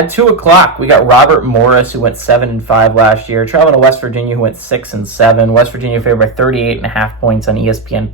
At 2 o'clock, we got Robert Morris, who went 7-5 last year, traveling to West Virginia, who went 6-7. West Virginia favored by 38.5 points on ESPN+.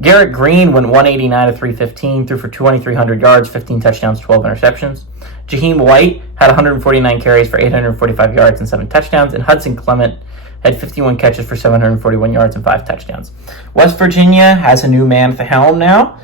Garrett Green went 189 to 315, threw for 2,300 yards, 15 touchdowns, 12 interceptions. Jaheim White had 149 carries for 845 yards and 7 touchdowns, and Hudson Clement had 51 catches for 741 yards and 5 touchdowns. West Virginia has a new man at the helm now,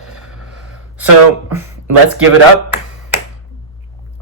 so let's give it up.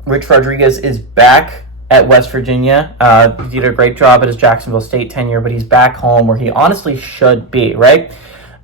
Rich Rodriguez is back at West Virginia. He did a great job at his Jacksonville State tenure, but he's back home where he honestly should be, right?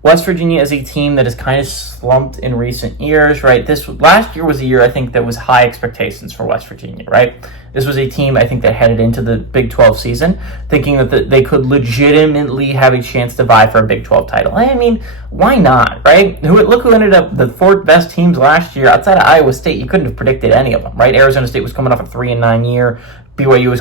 West Virginia is a team that has kind of slumped in recent years, right? This last year was a year, I think, that was high expectations for West Virginia, right? This was a team, I think, that headed into the Big 12 season thinking that they could legitimately have a chance to vie for a Big 12 title. I mean, why not, right? Look who ended up the 4 best teams last year outside of Iowa State. You couldn't have predicted any of them, right? Arizona State was coming off a 3-9 year. BYU was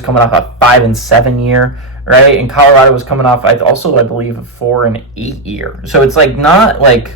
coming off a 5-7 year, right? And Colorado was coming off, I believe, a 4-8 year. So it's like not like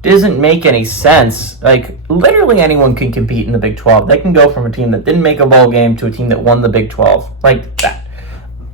doesn't make any sense. Like literally anyone can compete in the Big 12. They can go from a team that didn't make a bowl game to a team that won the Big 12 like that.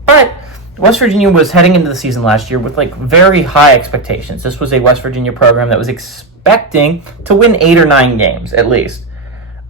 But West Virginia was heading into the season last year with like very high expectations. This was a West Virginia program that was expecting to win 8 or 9 games at least,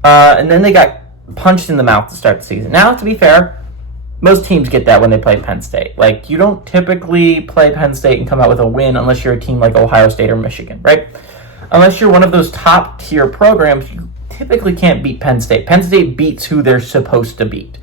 and then they got punched in the mouth to start the season. Now, to be fair, most teams get that when they play Penn State. Like, you don't typically play Penn State and come out with a win unless you're a team like Ohio State or Michigan, right? Unless you're one of those top-tier programs, you typically can't beat Penn State. Penn State beats who they're supposed to beat.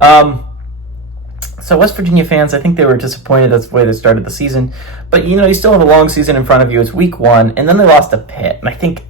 So West Virginia fans, I think they were disappointed that's the way they started the season. But, you still have a long season in front of you. It's week 1, and then they lost to Pitt. And I think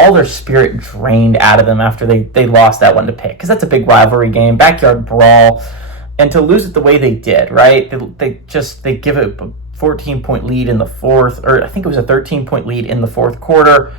all their spirit drained out of them after they lost that one to Pitt, because that's a big rivalry game, backyard brawl, and to lose it the way they did, right? They give it a 14-point lead in the fourth, or I think it was a 13-point lead in the fourth quarter.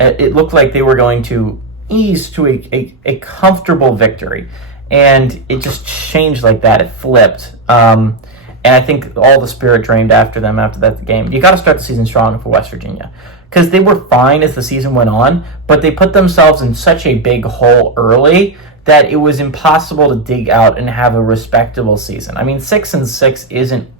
It looked like they were going to ease to a comfortable victory, and it just changed like that. It flipped, and I think all the spirit drained after that game. You got to start the season strong for West Virginia, because they were fine as the season went on, but they put themselves in such a big hole early that it was impossible to dig out and have a respectable season. I mean, 6-6 isn't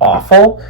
awful,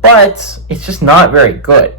but it's just not very good.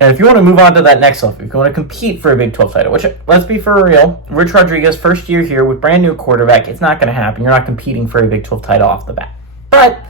And if you want to move on to that next level, if you want to compete for a Big 12 title, which, let's be for real, Rich Rodriguez, first year here with brand new quarterback, it's not going to happen. You're not competing for a Big 12 title off the bat. But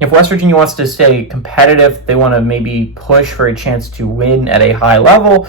if West Virginia wants to stay competitive, they want to maybe push for a chance to win at a high level,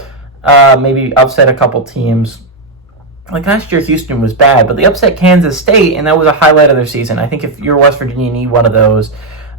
maybe upset a couple teams. Like last year, Houston was bad, but they upset Kansas State, and that was a highlight of their season. I think if you're West Virginia, you need one of those.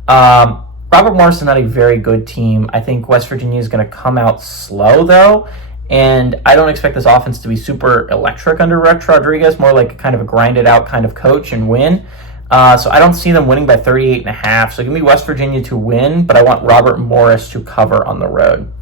Robert Morris is not a very good team. I think West Virginia is going to come out slow, though, and I don't expect this offense to be super electric under Rich Rodriguez, more like kind of a grinded-out kind of coach and win. So I don't see them winning by 38.5. So give me West Virginia to win, but I want Robert Morris to cover on the road.